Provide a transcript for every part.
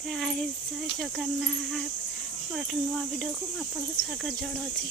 गाइस जय जगन्नाथ गोटे नुआ वीडियो को आपको स्वागत जनाऊँगी।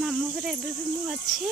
मामू घर एवं भी मुझे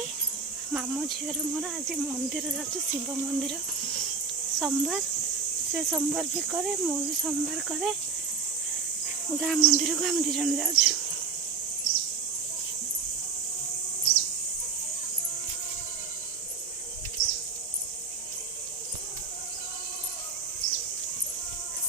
मामू झीर मोर आज मंदिर जाऊँ शिव मंदिर सोमवार से सोमवार भी करे मु भी सोमवार करे गाँ मंदिर को आम दिज जाऊँ।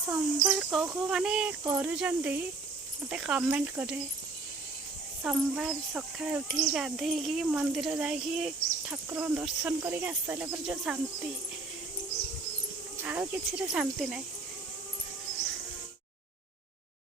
सोमवार को माने करुँचे मत कमेंट करे। सोमवार सका उठी गाधे मंदिर जाकि ठाकुर दर्शन करके आस सारा पर जो शांति आ कि शांति ना।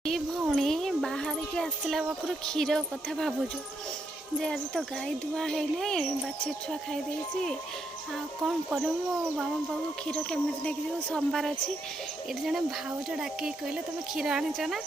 भौणी बाहर के आसला पाखु क्षीर कथा भावुचु जे आज तो गाई धुआ है नहीं बाछी छुआ खाई कौन कर मामा पाखु क्षीर केमी नहीं सोमवार अच्छी ये जड़े भाउज डाक कहले तुम क्षीर आनीच ना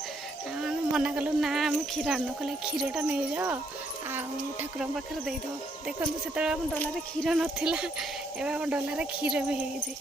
मना कलु ना आम क्षीर आनु कहले क्षीरटा नहीं जाओ ठाकुर पाखे देद देखो से आम डलार क्षीर नाला एवं डलार क्षीर भी है।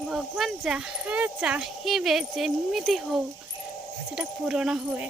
भगवान जहाँ चाहिए जमी हो सेटा पूरण हुए।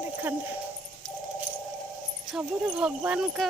देखो सब तो भगवान का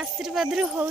आशीर्वाद हो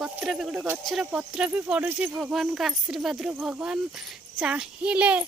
पत्र भी गोटे गचर पत्र भी पड़ुची भगवान का आशीर्वाद भगवान चाहिए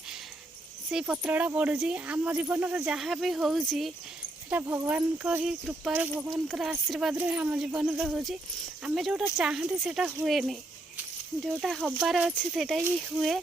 से पत्रटा पड़ुची आम जीवन जहाँ भी होता भगवान को ही कृपार भगवान का आशीर्वाद आम जीवन होमें जोटा चाहते सेटा हुए नहीं जोटा हबार अच्छे सेटा ही हुए।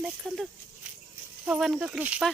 देखो भगवान का कृपा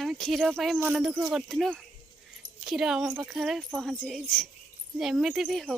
आम क्षीर पर मन दुख करूँ क्षीर आम पाखे पहुँची जमी भी हो।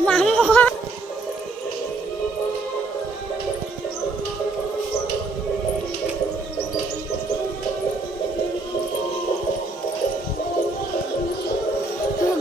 मामा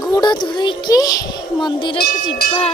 गुड़ धोईकी मंदिर को जीवा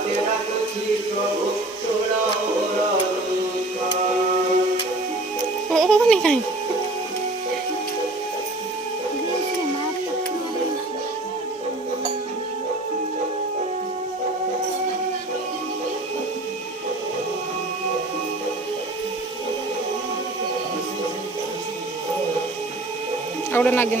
आउडे नागिन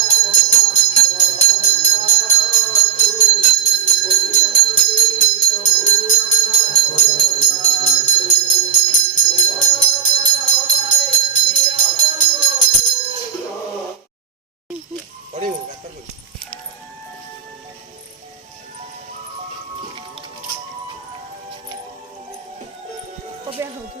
कबे होजु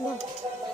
वो